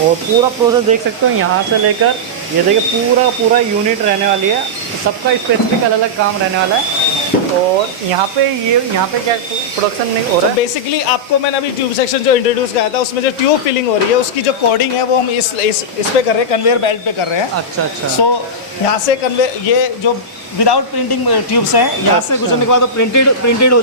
और पूरा प्रोसेस देख सकते हो यहाँ से लेकर ये देखिए पूरा यूनिट रहने वाली है। सबका स्पेसिफिक अलग अलग काम रहने वाला है। और यहाँ पे क्या प्रोडक्शन नहीं हो रहा है। बेसिकली आपको मैंने अभी ट्यूब सेक्शन जो इंट्रोड्यूस कराया था उसमें जो ट्यूब फिलिंग हो रही है उसकी जो कोडिंग है वो हम इस पे कर रहे हैं, कन्वेयर बेल्ट पे कर रहे हैं। अच्छा अच्छा। सो यहाँ से ये जो विदाउट प्रिंटिंग ट्यूब्स हैं यहाँ से गुजरने के बाद वो प्रिंटेड हो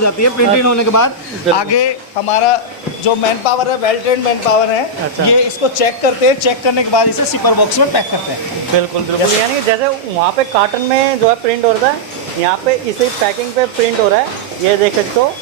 जाती है। प्रिंटेड होने के बाद आगे हमारा जो मैन पावर है, वेल ट्रेन्ड मैन पावर है, अच्छा। ये इसको चेक करते हैं। चेक करने के बाद इसे सिपर बॉक्स में पैक करते हैं। बिल्कुल बिल्कुल, यानी कि जैसे वहाँ पे कार्टन में जो है प्रिंट हो रहा है, यहाँ पे इसे पैकिंग पे प्रिंट हो रहा है। ये देख सकते हो,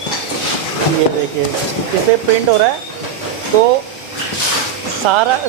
ये देखिए इसे प्रिंट हो रहा है। तो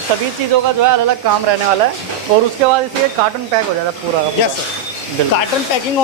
सभी चीज़ों का जो है अलग अलग काम रहने वाला है। और उसके बाद इसे कार्टन पैक हो जाता है पूरा का पूरा। यस सर, कार्टन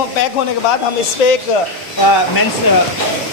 पैक होने के बाद हम इस पे एक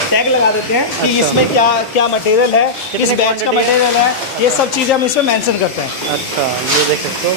टैग लगा देते हैं कि अच्छा। इसमें क्या मटेरियल है, किस बैच का मटेरियल है, ये सब चीज़ें हम इसमें मेंशन करते हैं। अच्छा, ये देख सकते हो।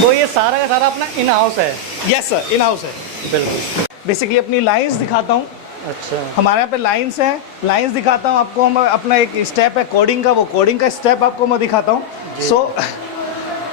तो ये सारा का सारा अपना इन हाउस है। यस सर, इन हाउस है। बिल्कुल। बेसिकली अपनी लाइंस दिखाता हूँ। अच्छा, हमारे यहाँ पे लाइंस हैं, लाइंस दिखाता हूँ आपको। हम अपना एक स्टेप है कोडिंग का, वो कोडिंग का स्टेप आपको मैं दिखाता हूँ। सो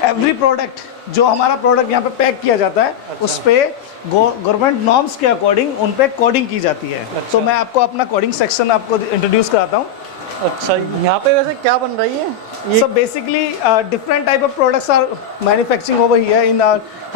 एवरी प्रोडक्ट जो हमारा प्रोडक्ट यहाँ पे पैक किया जाता है, अच्छा। उस पे गवर्नमेंट नॉर्म्स के अकॉर्डिंग उन पे कोडिंग की जाती है। अच्छा। तो मैं आपको अपना कोडिंग सेक्शन आपको इंट्रोड्यूस कराता हूँ। अच्छा, यहाँ पे वैसे क्या बन रही है ये? So basically different type of products are manufacturing over here in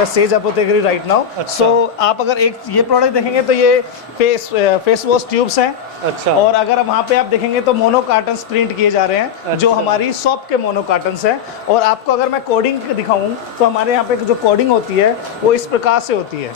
Sage Apothecary right now. अच्छा। So आप अगर एक ये प्रोडक्ट देखेंगे तो ये फेस वॉश ट्यूब्स हैं। अच्छा। और अगर वहाँ पे आप देखेंगे तो मोनो कार्टन्स प्रिंट किए जा रहे हैं। अच्छा। जो हमारी शॉप के मोनो कार्टन्स हैं। और आपको अगर मैं कोडिंग दिखाऊँ तो हमारे यहाँ पे जो कोडिंग होती है वो इस प्रकार से होती है।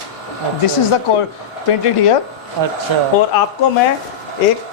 This is the printed here. अच्छा। और आपको मैं एक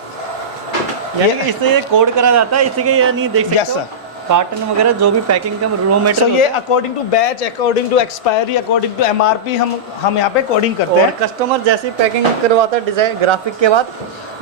यानी कि इससे ये कोड करा जाता है, इसी के ये नहीं देख सकते Yes, हो? sir. कार्टन वगैरह जो भी पैकिंग का रो सो मटेरियल ये according to batch, according to expiry, according to MRP हम यहाँ पे कोडिंग करते और हैं। कस्टमर जैसी पैकिंग करवाता है डिज़ाइन ग्राफिक के बाद,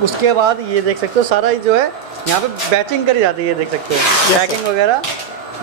उसके बाद ये देख सकते हो सारा जो है यहाँ पे बैचिंग करी जाती है। ये देख सकते हो पैकिंग वगैरह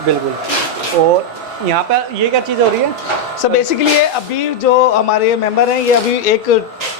बिल्कुल। और यहाँ पे ये क्या चीज़ हो रही है? सर बेसिकली ये अभी जो हमारे मेंबर हैं ये अभी एक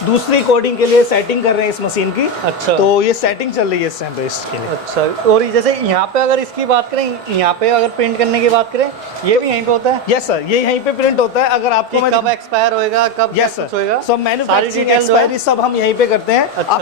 दूसरी कोडिंग के लिए सेटिंग कर रहे हैं इस मशीन की। अच्छा। तो ये सेटिंग चल रही है इस टाइम पे इसके लिए। अच्छा, और ये जैसे यहाँ पे अगर इसकी बात करें, यहाँ पे अगर प्रिंट करने की बात करें, ये भी यहीं पे होता है? यस सर, ये यहीं पे प्रिंट होता है। अगर आपको कि कब एक्सपायर होएगा, कब क्या यस कुछ सर, होएगा, सब मैन्युफैक्चरिंग detail जो है? एक्सपायरी सब हम यहीं पे करते हैं। अच्छा।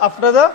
After the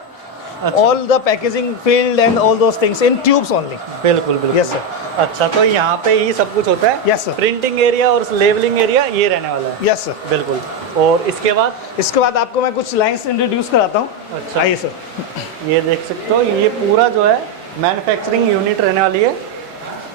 all the packaging field and all those things in tubes only. बिल्कुल बिल्कुल। Yes sir. अच्छा, तो यहाँ पे ही सब कुछ होता है? Yes sir. प्रिंटिंग एरिया और लेवलिंग एरिया ये रहने वाला है? Yes sir. बिल्कुल। और इसके बाद आपको मैं कुछ लाइंस इंट्रोड्यूस कराता हूँ। अच्छा, आइए सर। ये देख सकते हो, ये पूरा जो है मैन्युफैक्चरिंग यूनिट रहने वाली है।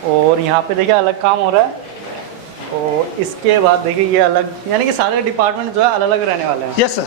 और यहाँ पे देखिए अलग काम हो रहा है। और इसके बाद देखिए ये अलग, यानी कि सारे डिपार्टमेंट जो है अलग अलग रहने वाले हैं। यस सर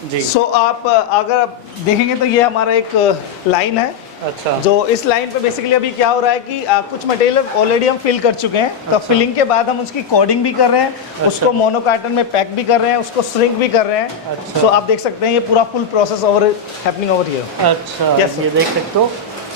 जी। सो आप अगर आप देखेंगे तो ये हमारा एक लाइन है। अच्छा। जो इस लाइन पे बेसिकली अभी क्या हो रहा है कि कुछ मटेरियल ऑलरेडी हम फिल कर चुके हैं। तो फिलिंग के बाद हम उसकी कोडिंग भी कर रहे हैं, उसको मोनो कार्टन में पैक भी कर रहे हैं, उसको श्रिंक भी कर रहे हैं। अच्छा। तो आप देख सकते हैं ये पूरा full process over happening over here. अच्छा, Yes, sir. ये देख सकते हो,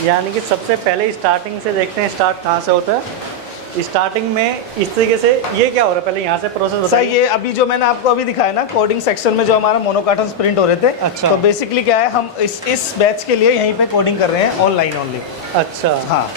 यानी कि सबसे पहले स्टार्टिंग से देखते हैं, स्टार्ट कहाँ से होता है। स्टार्टिंग में इस तरीके से ये क्या हो रहा है, पहले यहाँ से प्रोसेस सर बताइए। ये अभी जो मैंने आपको अभी दिखाया ना कोडिंग सेक्शन में जो हमारा मोनो कार्टन प्रिंट हो रहे थे। अच्छा। तो बेसिकली क्या है, हम इस बैच के लिए यहीं पे कोडिंग कर रहे हैं ऑनलाइन ओनली। अच्छा हाँ।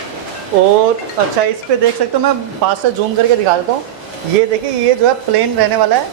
और अच्छा, इस पे देख सकते हो, मैं पास से जूम करके दिखा देता हूँ। ये देखिए, ये जो है प्लेन रहने वाला है।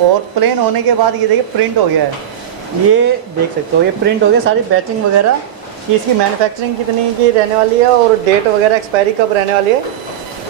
और प्लेन होने के बाद ये देखिए प्रिंट हो गया है। ये देख सकते हो, ये प्रिंट हो गया, सारी बैचिंग वगैरह कि इसकी मैन्युफैक्चरिंग कितनी की रहने वाली है और डेट वगैरह एक्सपायरी कब रहने वाली है।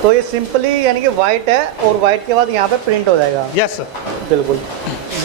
तो ये सिंपली यानी कि वाइट है, और वाइट के बाद यहाँ पे प्रिंट हो जाएगा। Yes sir. बिल्कुल।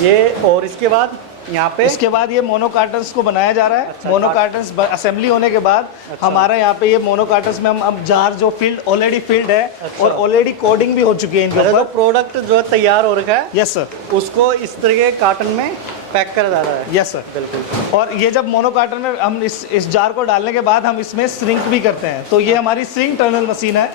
ये और इसके बाद यहाँ पे इसके बाद ये मोनो कार्टन्स को बनाया जा रहा है। अच्छा, मोनो कार्टन्स असेंबली होने के बाद हमारा यहाँ पे ये मोनो कार्टन्स में हम अब जार जो फील्ड ऑलरेडी फील्ड है अच्छा। और ऑलरेडी कोडिंग भी हो चुकी है इनके जो ऊपर। प्रोडक्ट जो है तैयार हो रखा है, यस सर। उसको इस तरीके के कार्टन में पैक करा जा रहा है। Yes sir. बिल्कुल। और ये जब मोनो कार्टन में हम इस जार को डालने के बाद हम इसमें श्रिंक भी करते हैं। तो ये हमारी श्रिंक टनल मशीन है।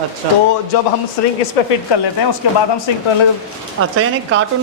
अच्छा। तो जब हम श्रिंक इस पे फिट कर लेते हैं उसके बाद हम श्रिंक टनल। अच्छा, यानी कार्टून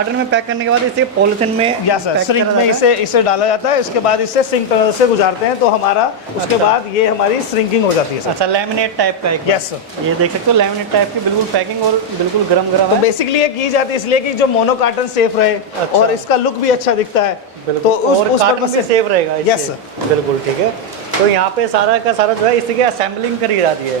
में पैक करने के बाद इसे पॉलिथीन में या सर पैक श्रिंक करा में जाता है? इसे डाला जाता है। उसके बाद इसे श्रिंक टनल से गुजारते हैं तो हमारा उसके अच्छा। बाद ये हमारी श्रिंकिंग हो जाती है सर। अच्छा, लैमिनेट टाइप का एक। Yes sir. ये देख सकते हो, लैमिनेट टाइप की बिल्कुल पैकिंग और बिल्कुल गरम तो है। बेसिकली ये की जाती है इसलिए कि जो मोनो कार्टन सेफ रहे अच्छा। और इसका लुक भी अच्छा दिखता है। बिल्कुल। तो और उस कार्टन पर्पस भी से सेफ रहेगा इससे। Yes sir. बिल्कुल ठीक है। तो यहाँ पे सारा का सारा जो है इसी की असेंबलिंग करी जाती है।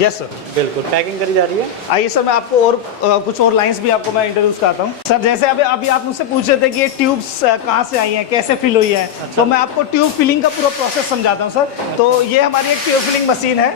Yes sir. बिल्कुल, पैकिंग करी जा रही है। आइए सर, मैं आपको और कुछ और लाइंस भी आपको मैं इंट्रोड्यूस कराता हूँ सर। जैसे अभी आप मुझसे पूछ रहे थे कि ये ट्यूब्स कहाँ से आई हैं, कैसे फिल हुई है। तो मैं आपको ट्यूब फिलिंग का पूरा प्रोसेस समझाता हूँ सर। तो ये हमारी एक ट्यूब फिलिंग मशीन है।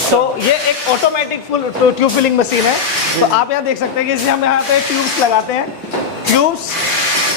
तो ये एक automatic full tube filling machine है। तो आप यहाँ देख सकते हैं कि जैसे हम यहाँ पे ट्यूब्स लगाते हैं, ट्यूब्स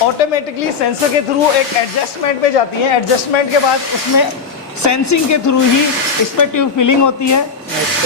ऑटोमेटिकली सेंसर के थ्रू एक एडजस्टमेंट पे जाती है। एडजस्टमेंट के बाद उसमें सेंसिंग के थ्रू ही इस पर ट्यूब फिलिंग होती है।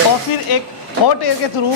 और फिर एक हॉट एयर के थ्रू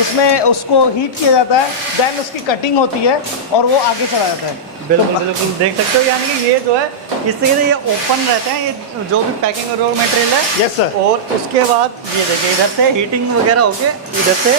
उसमें उसको हीट किया जाता है, देन उसकी कटिंग होती है और वो आगे चला जाता है। बिल्कुल बिल्कुल, देख सकते हो, यानी कि ये जो है इस तरीके से ये ओपन रहते हैं, ये जो भी पैकिंग रॉ मटेरियल है। Yes sir. और उसके बाद ये देखिए इधर से हीटिंग वगैरह होके इधर से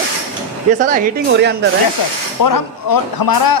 ये सारा हीटिंग हो रही है अंदर है। Yes sir. और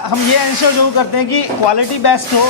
हम ये इंश्योर जरूर करते हैं कि क्वालिटी बेस्ट हो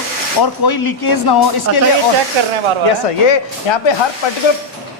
और कोई लीकेज ना हो, इसके अच्छा, लिए ये चेक कर रहे हैं बार-बार। Yes sir. ये यहाँ पे हर पर्टिकुलर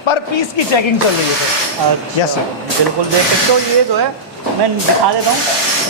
पर पीस की चेकिंग चल रही है सर। अच्छा, यस सर। बिल्कुल देख सकते हो, ये जो है मैं दिखा देता हूँ।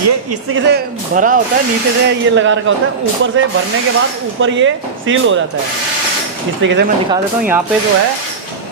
ये इस तरीके से भरा होता है, नीचे से ये लगा रखा होता है, ऊपर से भरने के बाद ऊपर ये सील हो जाता है। इस तरीके से मैं दिखा देता हूँ। यहाँ पे जो है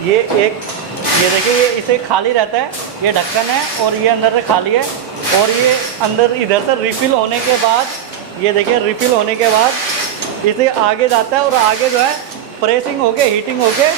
ये देखिए, ये इसे खाली रहता है, ये ढक्कन है और ये अंदर से खाली है। और ये अंदर इधर से रिफिल होने के बाद, ये देखिए रिफिल होने के बाद इसे आगे जाता है और आगे जो है प्रेसिंग होके हीटिंग होके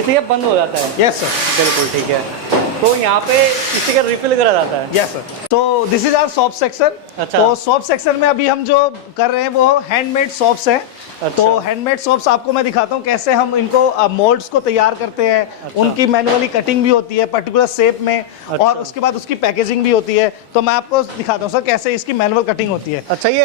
इसे बंद हो जाता है। Yes sir. बिल्कुल ठीक है। तो यहाँ पे इसी का रिफिल करा जाता है। Yes sir. तो this is our soft section. अच्छा। तो सॉफ्ट सेक्शन में अभी हम जो कर रहे हैं वो हैंडमेड सॉप्स है। अच्छा। तो हैंडमेड सॉप्स आपको मैं दिखाता हूँ कैसे हम इनको मोल्ड्स को तैयार करते हैं। अच्छा। उनकी मैनुअली कटिंग भी होती है पर्टिकुलर शेप में। अच्छा। और उसके बाद उसकी पैकेजिंग भी होती है। तो मैं आपको दिखाता हूँ सर कैसे इसकी मैनुअल कटिंग होती है। अच्छा, ये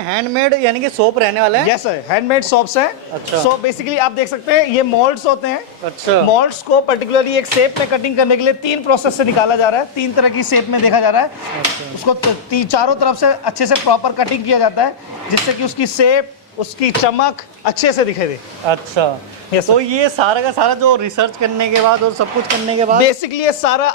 हैंडमेड यानी कि सोप रहने वाला है? यस सर, हैंडमेड सॉप्स है। अच्छा। सो बेसिकली आप देख सकते हैं ये मोल्ड्स होते हैं। अच्छा। मोल्ड्स को पर्टिकुलरली एक शेप में कटिंग करने के लिए 3 प्रोसेस से निकाला जा रहा है। 3 तरह की शेप में देखा जा रहा है। उसको चारों तरफ से अच्छे से प्रॉपर कटिंग किया जाता है जिससे कि उसकी शेप, उसकी चमक अच्छे से दिखे दे। अच्छा, Yes, तो ये सारा का सारा जो रिसर्च करने के बाद और सब कुछ करने के बाद बेसिकली ये सारा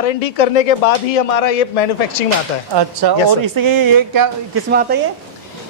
R&D करने के बाद ही हमारा ये मैन्युफैक्चरिंग में आता है। अच्छा, Yes, और sir. इसके ये क्या किस में आता है ये?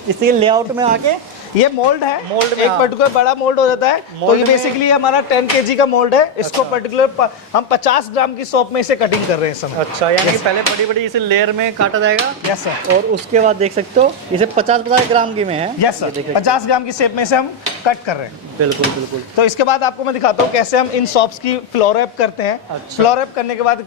इसके लेआउट में आके ये मोल्ड है, मोल्ड में, एक हाँ। पर्टिकुलर बड़ा मोल्ड हो जाता है, तो मोल्ड ये में- बेसिकली हमारा 10 kg का मोल्ड है। इसको अच्छा। पर्टिकुलर हम 50 ग्राम की शॉप में इसे कटिंग कर रहे हैं इस समय। अच्छा, यानी कि पहले बड़ी बड़ी इसे लेयर में काटा जाएगा यस सर, और उसके बाद देख सकते हो इसे 50-50 ग्राम की में है। यस ये सर, देखिए। 50 ग्राम की शेप में से हम कट कर रहे हैं। बिल्कुल बिल्कुल। तो इसके बाद आपको मैं दिखाता हूँ कैसे हम इन शॉप्स की फ्लोर रैप करते हैं। अच्छा। फ्लोर रैप करने के बाद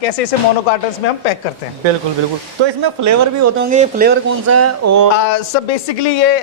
कैसे इसे मोनो कार्टन्स में हम पैक करते हैं। बिल्कुल बिल्कुल। तो इसमें फ्लेवर भी होते होंगे, फ्लेवर कौन सा है? और सब बेसिकली ये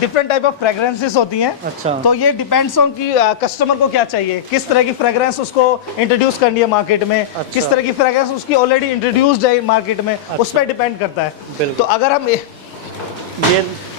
डिफरेंट टाइप ऑफ फ्रेग्रेंसेस होती हैं। अच्छा। तो ये डिपेंड्स ऑन कि कस्टमर को क्या चाहिए, किस तरह की फ्रेग्रेंस उसको इंट्रोड्यूस करनी है मार्केट में, अच्छा। किस तरह की फ्रेग्रेंस उसकी ऑलरेडी इंट्रोड्यूस्ड है मार्केट में, उस पर डिपेंड करता है। बिल्कुल। तो अगर हम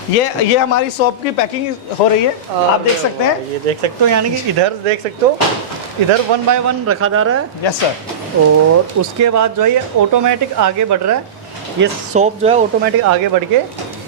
ये हमारी शॉप की पैकिंग हो रही है, आप देख सकते हैं। ये देख सकते हो, यानी कि इधर देख सकते हो, इधर 1 बाय 1 रखा जा रहा है यस सर। और उसके बाद जो है ये ऑटोमेटिक आगे बढ़ रहा है। ये सोप जो है ऑटोमेटिक आगे बढ़ के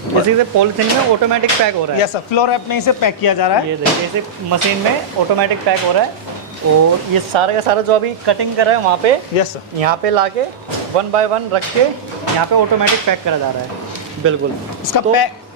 इसी से पॉलिथीन में ऑटोमेटिक पैक हो रहा है। यस सर, फ्लोर रैप में इसे पैक किया जा रहा है। ये देखिए इसे मशीन में ऑटोमेटिक पैक हो रहा है और ये सारा का सारा जो अभी कटिंग कर रहा है वहाँ पे, यस सर। यहाँ पे लाके 1 बाय 1 रख के यहाँ पे ऑटोमेटिक पैक करा जा रहा है। बिल्कुल।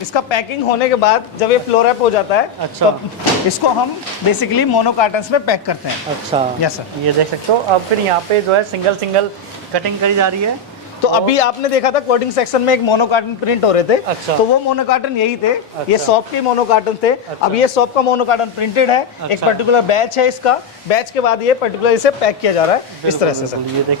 इसका पैकिंग होने के बाद जब ये फ्लोर रैप हो जाता है, अच्छा। तो इसको हम बेसिकली मोनो कार्टन्स में पैक करते हैं। अच्छा, Yes, sir. ये देख सकते हो। अब फिर यहाँ पे जो है सिंगल सिंगल कटिंग करी जा रही है। तो अभी आपने देखा था कोडिंग सेक्शन में एक मोनो कार्टन प्रिंट हो रहे थे। अच्छा। तो वो मोनो कार्टन यही थे। अच्छा। ये शॉप के मोनो कार्टन थे। अब ये शॉप का मोनो कार्टन प्रिंटेड है। एक अच्छा। पर्टिकुलर बैच है इसका। बैच के बाद ये पर्टिकुलर इसे पैक किया जा रहा है इस तरह से। बिल्कुल, ये देख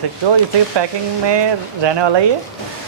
सकते हो, इसे पैकिंग में रहने वाला ये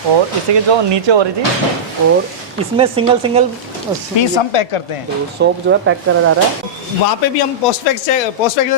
और इसे की जो नीचे हो रही थी और इसमें सिंगल सिंगल पीस हम पैक करते हैं। तो सोप जो है पैक करा जा रहा है। वहाँ पे भी हम पोस्टफैक्स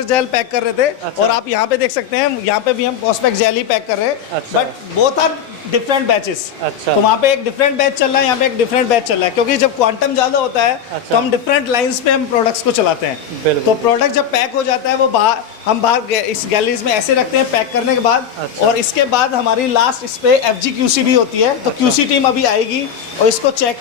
जेल पैक कर रहे थे। अच्छा। और आप यहाँ पे देख सकते हैं, यहाँ पे भी हम पोस्टफैक्स जेल ही पैक कर रहे हैं। अच्छा। But both are different batches. अच्छा। तो वहाँ पे एक डिफरेंट बैच चल रहा है, यहाँ पे एक डिफरेंट बैच चल रहा है, क्योंकि जब क्वांटम ज़्यादा होता है अच्छा। तो हम डिफरेंट लाइंस पे हम प्रोडक्ट्स को चलाते हैं। बिल्कुल। तो प्रोडक्ट जब पैक हो जाता है वो बाहर इस गैलरीज में ऐसे रखते हैं पैक करने के बाद। अच्छा। और इसके बाद हमारी लास्ट इस पे FGQC भी होती है। तो QC टीम अभी आएगी और इसको चेक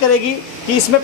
करेगी कि इसमें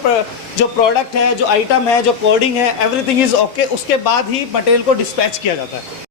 जो प्रोडक्ट है, जो आइटम है, जो कोडिंग है, एवरीथिंग इज ओके। उसके बाद ही मटेरियल को डिस्पैच किया जाता है।